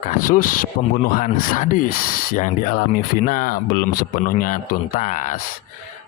Kasus pembunuhan sadis yang dialami Vina belum sepenuhnya tuntas.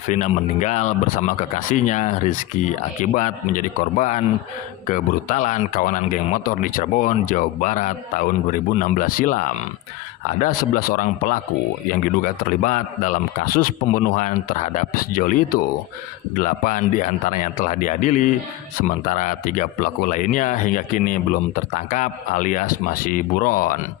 Vina meninggal bersama kekasihnya Rizky akibat menjadi korban kebrutalan kawanan geng motor di Cirebon, Jawa Barat tahun 2016 silam. Ada 11 orang pelaku yang diduga terlibat dalam kasus pembunuhan terhadap sejoli itu. 8 diantaranya telah diadili, sementara 3 pelaku lainnya hingga kini belum tertangkap alias masih buron.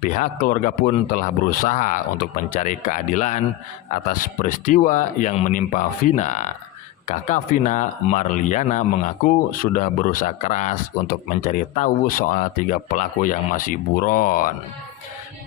Pihak keluarga pun telah berusaha untuk mencari keadilan atas peristiwa yang menimpa Vina. Kakak Vina, Marliana, mengaku sudah berusaha keras untuk mencari tahu soal 3 pelaku yang masih buron.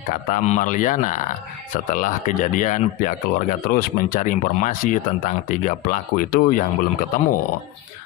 Kata Marliana, setelah kejadian pihak keluarga terus mencari informasi tentang 3 pelaku itu yang belum ketemu.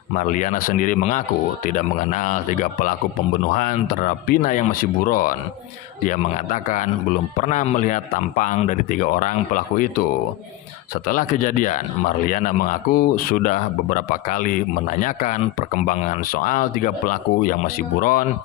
Marliana sendiri mengaku tidak mengenal 3 pelaku pembunuhan terhadap Vina yang masih buron. Dia mengatakan belum pernah melihat tampang dari 3 orang pelaku itu. Setelah kejadian, Marliana mengaku sudah beberapa kali menanyakan perkembangan soal 3 pelaku yang masih buron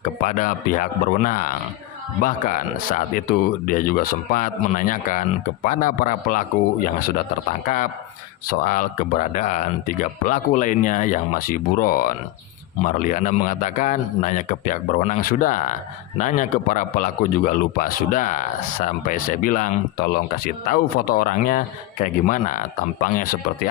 kepada pihak berwenang. Bahkan saat itu dia juga sempat menanyakan kepada para pelaku yang sudah tertangkap soal keberadaan 3 pelaku lainnya yang masih buron. Marliana mengatakan nanya ke pihak berwenang sudah, nanya ke para pelaku juga lupa sudah. Sampai saya bilang tolong kasih tahu foto orangnya kayak gimana, tampangnya seperti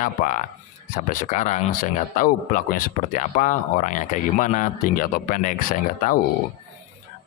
apa. Sampai sekarang saya nggak tahu pelakunya seperti apa, orangnya kayak gimana, tinggi atau pendek saya nggak tahu.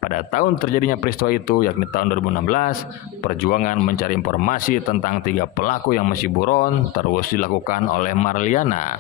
Pada tahun terjadinya peristiwa itu, yakni tahun 2016, perjuangan mencari informasi tentang 3 pelaku yang masih buron terus dilakukan oleh Marliana.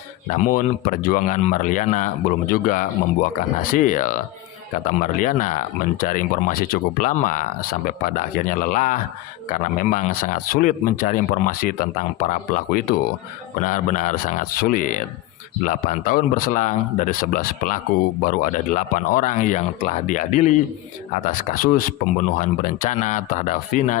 Namun, perjuangan Marliana belum juga membuahkan hasil. Kata Marliana, mencari informasi cukup lama sampai pada akhirnya lelah karena memang sangat sulit mencari informasi tentang para pelaku itu. Benar-benar sangat sulit. 8 tahun berselang, dari 11 pelaku baru ada 8 orang yang telah diadili atas kasus pembunuhan berencana terhadap Vina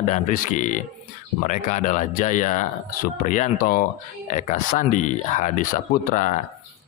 dan Rizky. Mereka adalah Jaya, Supriyanto, Eka Sandi, Hadi Saputra,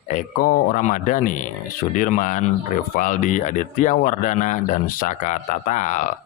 Eko Ramadhani, Sudirman, Rivaldi, Aditya Wardana, dan Saka Tatal.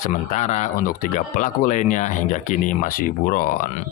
Sementara untuk 3 pelaku lainnya hingga kini masih buron.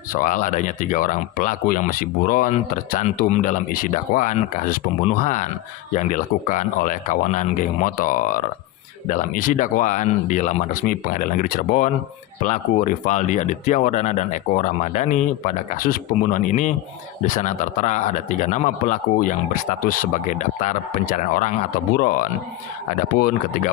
Soal adanya 3 orang pelaku yang masih buron tercantum dalam isi dakwaan kasus pembunuhan yang dilakukan oleh kawanan geng motor. Dalam isi dakwaan di laman resmi Pengadilan Negeri Cirebon, pelaku Rivaldi, Aditya Wardana, dan Eko Ramadhani pada kasus pembunuhan ini, di sana tertera ada 3 nama pelaku yang berstatus sebagai daftar pencarian orang atau buron. Adapun ketiga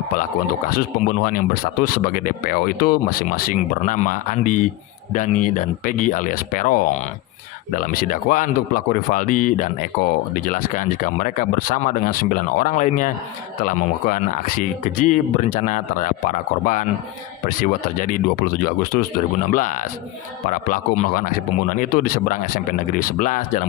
pelaku untuk kasus pembunuhan yang berstatus sebagai DPO itu masing-masing bernama Andi, Dani, dan Peggy alias Perong. Dalam isi dakwaan untuk pelaku Rivaldi dan Eko dijelaskan jika mereka bersama dengan 9 orang lainnya telah melakukan aksi keji berencana terhadap para korban. Peristiwa terjadi 27 Agustus 2016. Para pelaku melakukan aksi pembunuhan itu di seberang SMP Negeri 11 Jalan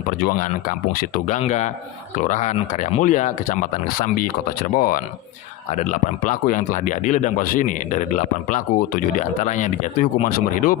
Perjuangan Kampung Situgangga, Kelurahan Karya Mulia, Kecamatan Kesambi, Kota Cirebon. Ada 8 pelaku yang telah diadili dalam kasus ini. Dari 8 pelaku, 7 diantaranya dijatuhi hukuman seumur hidup.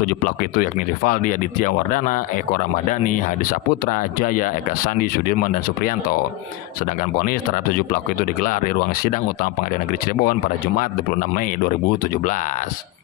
7 pelaku itu yakni Rivaldi, Aditya Wardana, Eko Ramadhani, Hadi Saputra, Jaya, Eka Sandi, Sudirman, dan Supriyanto. Sedangkan vonis terhadap 7 pelaku itu digelar di ruang sidang utama Pengadilan Negeri Cirebon pada Jumat 26 Mei 2017.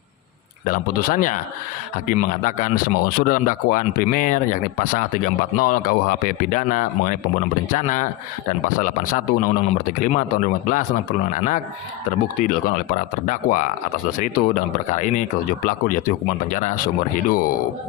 Dalam putusannya, hakim mengatakan semua unsur dalam dakwaan primer yakni pasal 340 KUHP pidana mengenai pembunuhan berencana dan pasal 81 Undang-Undang Nomor 35 Tahun 2014 tentang perlindungan anak terbukti dilakukan oleh para terdakwa. Atas dasar itu, dalam perkara ini ketujuh pelaku dijatuhi hukuman penjara seumur hidup.